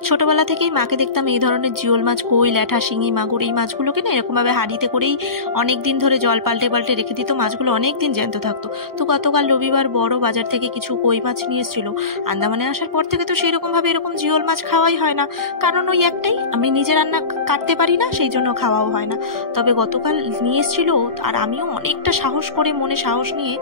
ছোটবেলা থেকেই মাকে দেখতাম এই ধরনের জিওল মাছ, কই, ল্যাঠা, শিঙি, মাগুর এই মাছগুলোকে না এরকমভাবে হাঁড়িতে করেই অনেক দিন ধরে জল পাল্টে পাল্টে রেখে দিত, মাছগুলো অনেক দিন জ্যান্ত থাকতো। তো গতকাল রবিবার বড় বাজার থেকে কিছু কই মাছ নিয়ে এসেছিল। আন্দামানে আসার পর থেকে তো সেইরকমভাবে এরকম জিওল মাছ খাওয়াই হয় না, কারণ ওই একটাই, আমি নিজে রান্না কাটতে পারি না, সেই জন্য খাওয়াও হয় না। তবে গতকাল নিয়ে এসেছিল, আর আমিও অনেকটা সাহস করে, মনে সাহস নিয়ে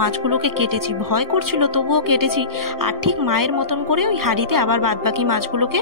মাছগুলোকে কেটেছি। ভয় করছিল তবুও কেটেছি, আর ঠিক মায়ের মতন করে ওই হাঁড়িতে আবার বাদবাকি মাছগুলোকে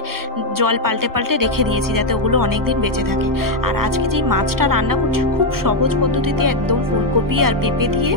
জল পাল্টে পাল্টে রেখে দিয়েছি যাতে ওগুলো অনেক দিন বেঁচে থাকে। আর আজকে যেই মাছটা রান্না করছি খুব সহজ পদ্ধতিতে, একদম ফুলকপি আর পেঁপে দিয়ে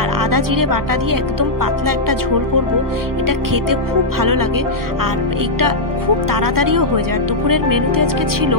আর আদা জিরে বাটা দিয়ে একদম পাতলা একটা ঝোল করব। এটা খেতে খুব ভালো লাগে, আর এইটা খুব তাড়াতাড়িও হয়ে যায়। দুপুরের মেনুতে আজকে ছিল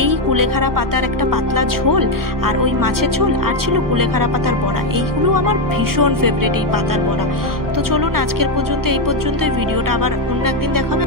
এই কুলেখাড়া পাতার একটা পাতলা ঝোল, আর ওই মাছের ঝোল, আর ছিল কুলেখাড়া পাতার বড়া। এইগুলো আমার ভীষণ ফেভারিট, এই পাতার বড়া। তো চলুন আজকের পর্যন্ত এই পর্যন্ত, ভিডিওটা আবার অন্য একদিন দেখাবে।